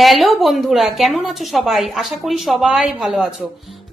Hello বন্ধুরা, কেমন আছো সবাই? আশা করি সবাই ভালো আছো।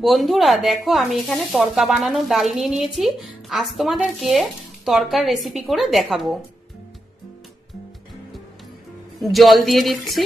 বন্ধুরা দেখো, আমি এখানে তড়কা বানানোর ডাল নিয়ে নিয়েছি। আজ তোমাদেরকে তড়কার রেসিপি করে দেখাবো। জল দিয়ে দিচ্ছি।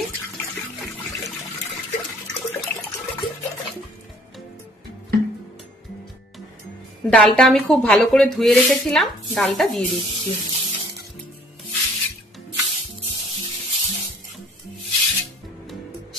ডালটা আমি খুব ভালো করে ধুয়ে রেখেছিলাম, ডালটা দিয়ে দিচ্ছি।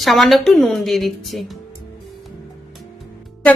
সামান্য একটু নুন দিয়ে দিচ্ছি।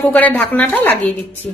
কুকারের ঢাকনাটা লাগিয়ে দিচ্ছি।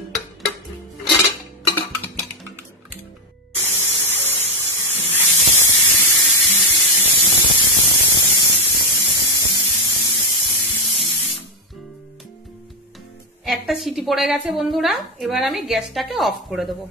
একটা সিটি পড়ে গেছে বন্ধুরা, এবার আমি গ্যাসটাকে অফ করে দেবো।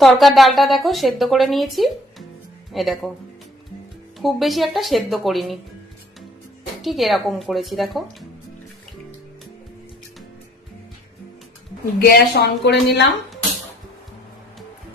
তরকার ডালটা দেখো সেদ্ধ করে নিয়েছি। এই দেখো, খুব বেশি একটা সেদ্ধ করিনি, ঠিক এরকম করেছি। দেখো, গ্যাস অন করে নিলাম,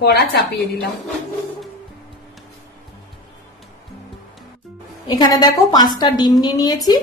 কড়া চাপিয়ে দিলাম। এখানে দেখো 5টা ডিম নিয়ে নিয়েছি।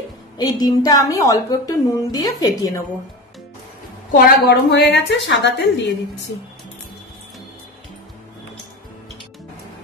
এই ডিমটা আমি অল্প একটু নুন দিয়ে ফেটিয়ে নেব। কড়া গরম হয়ে গেছে, সাদা তেল দিয়ে দিচ্ছি।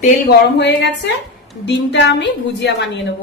তেল গরম হয়ে গেছে, ডিমটা আমি ভুজিয়া বানিয়ে নেব।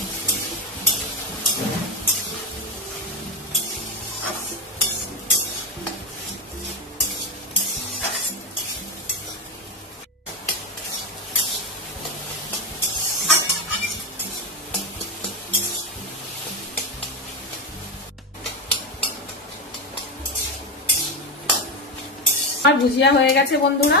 আমার ভুজিয়া হয়ে গেছে বন্ধুরা,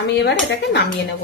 আমি এবার এটাকে নামিয়ে নেব।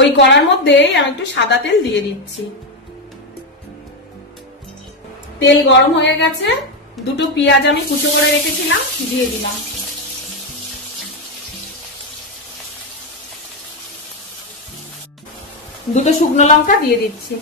ওই কড়ার মধ্যে আমি একটু সাদা তেল দিয়ে দিচ্ছি। তেল গরম হয়ে গেছে, দুটো পেঁয়াজ আমি কুচো করে রেখেছিলাম দিয়ে দিলাম। দুটো শুকনো লঙ্কা দিয়ে দিচ্ছি।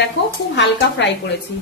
দেখো, খুব হালকা ফ্রাই করেছি।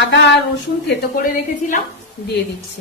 আদা আর রসুন থেতো করে রেখেছিলাম, দিয়ে দিচ্ছি।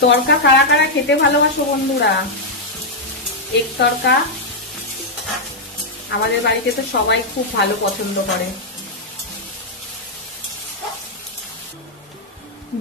তড়কা কারা কারা খেতে ভালোবাসো বন্ধুরা? এক তড়কা আমাদের বাড়িতে তো সবাই খুব ভালো পছন্দ করে।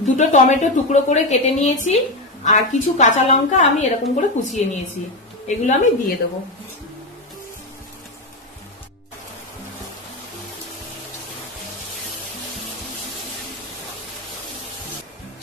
দুটো টমেটো টুকরো করে কেটে নিয়েছি, আর কিছু কাঁচা লঙ্কা আমি এরকম করে কুচিয়ে নিয়েছি, এগুলো আমি দিয়ে দেবো।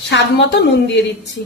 স্বাদ মতো নুন দিয়ে দিচ্ছি।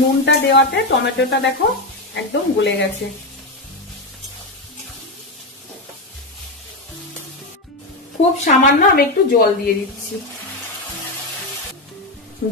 নুনটা দেওয়াতে টমেটোটা দেখো একদম গলে গেছে। খুব সামান্য আমি একটু জল দিয়ে দিচ্ছি।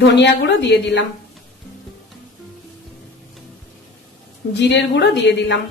ধনিয়া গুঁড়ো দিয়ে দিলাম, জিরের গুঁড়ো দিয়ে দিলাম,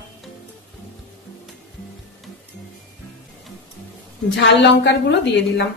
ঝাল লঙ্কার গুঁড়ো দিয়ে দিলাম,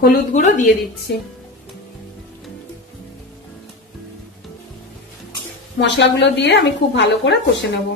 হলুদ গুঁড়ো দিয়ে দিচ্ছি। মশলাগুলো দিয়ে আমি খুব ভালো করে কষে নেব।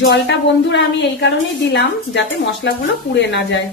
জলটা বন্ধুরা আমি এই কারণেই দিলাম যাতে মশলাগুলো পুড়ে না যায়।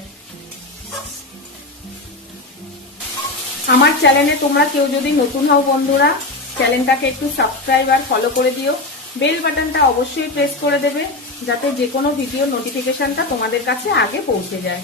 আমার চ্যানেলে তোমরা কেউ যদি নতুন হও বন্ধুরা, চ্যানেলটাকে একটু সাবস্ক্রাইব আর ফলো করে দিও। বেল বাটনটা অবশ্যই প্রেস করে দেবে যাতে যে কোনো ভিডিও নোটিফিকেশনটা তোমাদের কাছে আগে পৌঁছে যায়।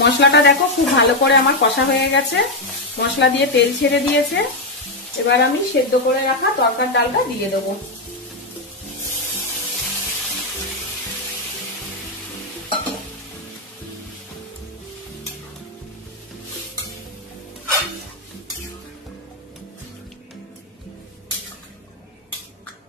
মশলাটা দেখো খুব ভালো করে আমার কষা হয়ে গেছে, মশলা দিয়ে তেল ছেড়ে দিয়েছে। এবার আমি সেদ্ধ করে রাখা তরকার ডালটা দিয়ে দেবো।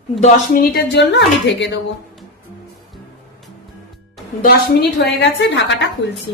10 মিনিটের জন্য আমি ঢেকে দেবো। 10 মিনিট হয়ে গেছে, ঢাকাটা খুলছি।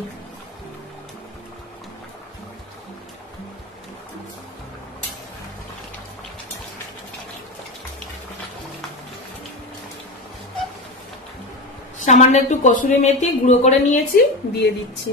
সামান্য একটু কসুরি মেথি গুঁড়ো করে নিয়েছি, দিয়ে দিচ্ছি।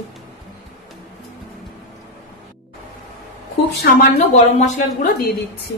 খুব সামান্য গরম মশলার গুঁড়ো দিয়ে দিচ্ছি।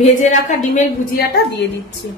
ভেজে রাখা ডিমের ভুজিয়াটা দিয়ে দিচ্ছি।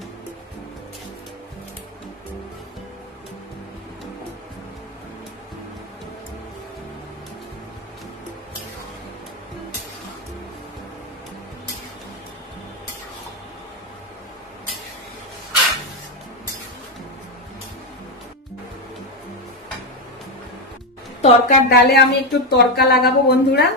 তরকার ডালে আমি একটু তরকা লাগাবো বন্ধুরা।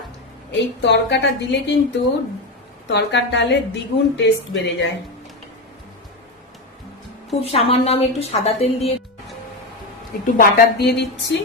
এই তরকাটা দিলে কিন্তু তরকার ডালে দ্বিগুণ টেস্ট বেড়ে যায়। খুব সামান্য আমি একটু সাদা তেল দিয়ে একটু বাটার দিয়ে দিচ্ছি।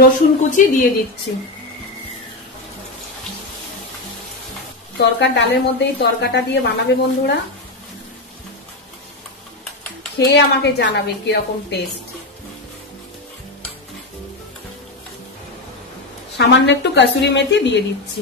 রসুন কুচি দিয়ে দিচ্ছি। তরকার ডালের মধ্যে এই তরকাটা দিয়ে বানাবে বন্ধুরা, খেয়ে আমাকে জানাবে কিরকম টেস্ট। সামান্য একটু কসুরি মেথি দিয়ে দিচ্ছি।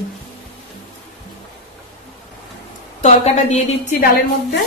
তরকাটা দিয়ে দিচ্ছি ডালের মধ্যে।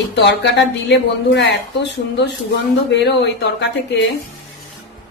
এই তরকাটা দিলে বন্ধুরা এত সুন্দর সুগন্ধ বেরো এই তরকা থেকে,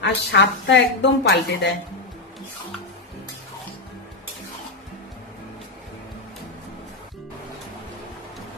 আর স্বাদটা একদম পাল্টে দেয়।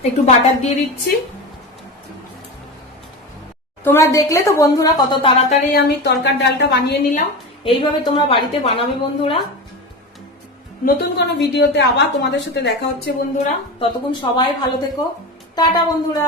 একটু বাটার দিয়ে দিচ্ছি। তোমরা দেখলে তো বন্ধুরা কত তাড়াতাড়ি আমি তরকার ডালটা বানিয়ে নিলাম। এইভাবে তোমরা বাড়িতে বানাবে বন্ধুরা। নতুন কোনো ভিডিওতে আবার তোমাদের সাথে দেখা হচ্ছে বন্ধুরা। ততক্ষণ সবাই ভালো থেকো। টাটা বন্ধুরা।